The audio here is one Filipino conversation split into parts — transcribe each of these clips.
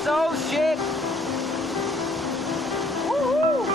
So shit! Woohoo!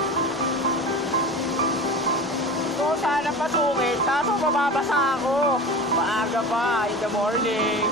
So sana pasukin, kaso mababasa ako. Maaga pa, in the morning.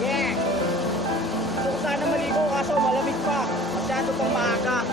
Yeah! So sana maligo kaso malamig pa. Masyado pang maaga.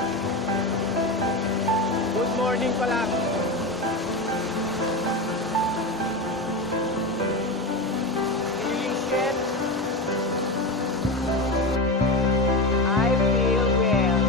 Good morning pa lang. Feeling shit. I feel well.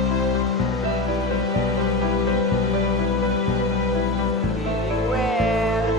Feeling well.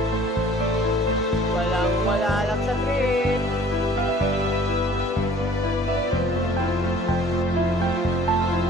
Walang wala lang sa trip.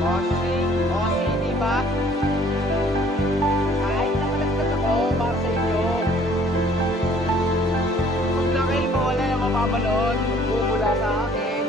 Osi, diba? Kahit na malagdag ako para sa inyo. Kung laki mo, wala na mapapanood. Bumula sa akin.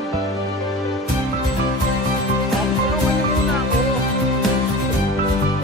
Tulungan niyo muna ako.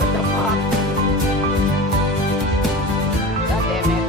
What the fuck? God damn it.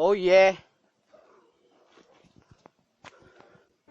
Oh yeah.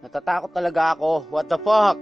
Natatakot talaga ako. What the fuck?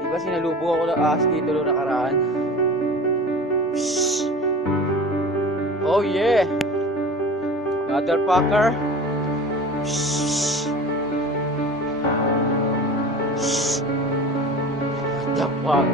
Di ba sinalubong ako ng ahas dito noong nakaraan? Oh yeah. Motherfucker. What the fuck?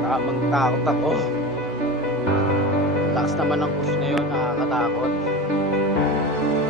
Tamang takot ako. Taas naman ang push na yun, nakakatakot.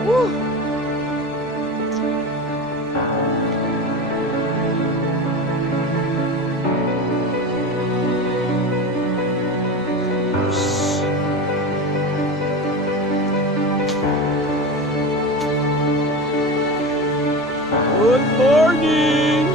Woo! Good morning!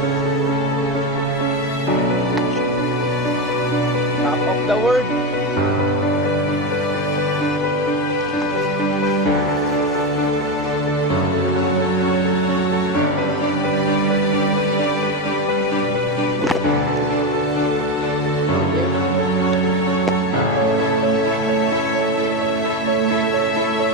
Top of the world.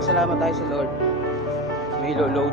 Salamat tayo sa Lord. May load.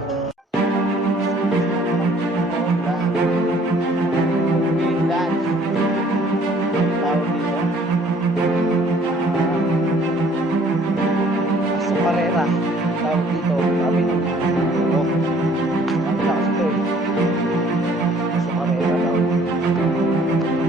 Greenland. Tawag dito. Sa Carrera. Tawag dito. Sabi ng ano. Sabi na kasi ito eh. Sa Carrera daw.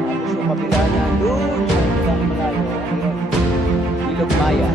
Tapos yung kabila niya. Doon. Sa kabilang malayo. Ano yun? Ilog Maya.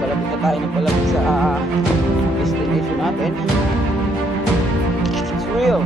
Palapit na tayo ng palapit sa destination natin. It's real.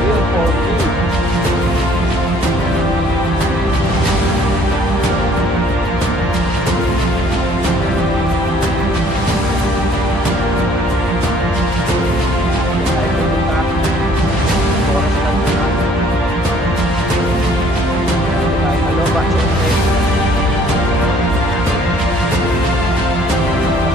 Real for me.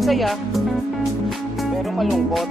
Masaya. Pero malungkot.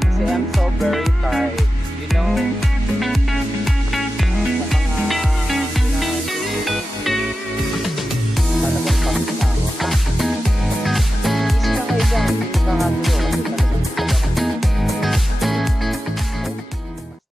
Kasi I'm so very tired. You know,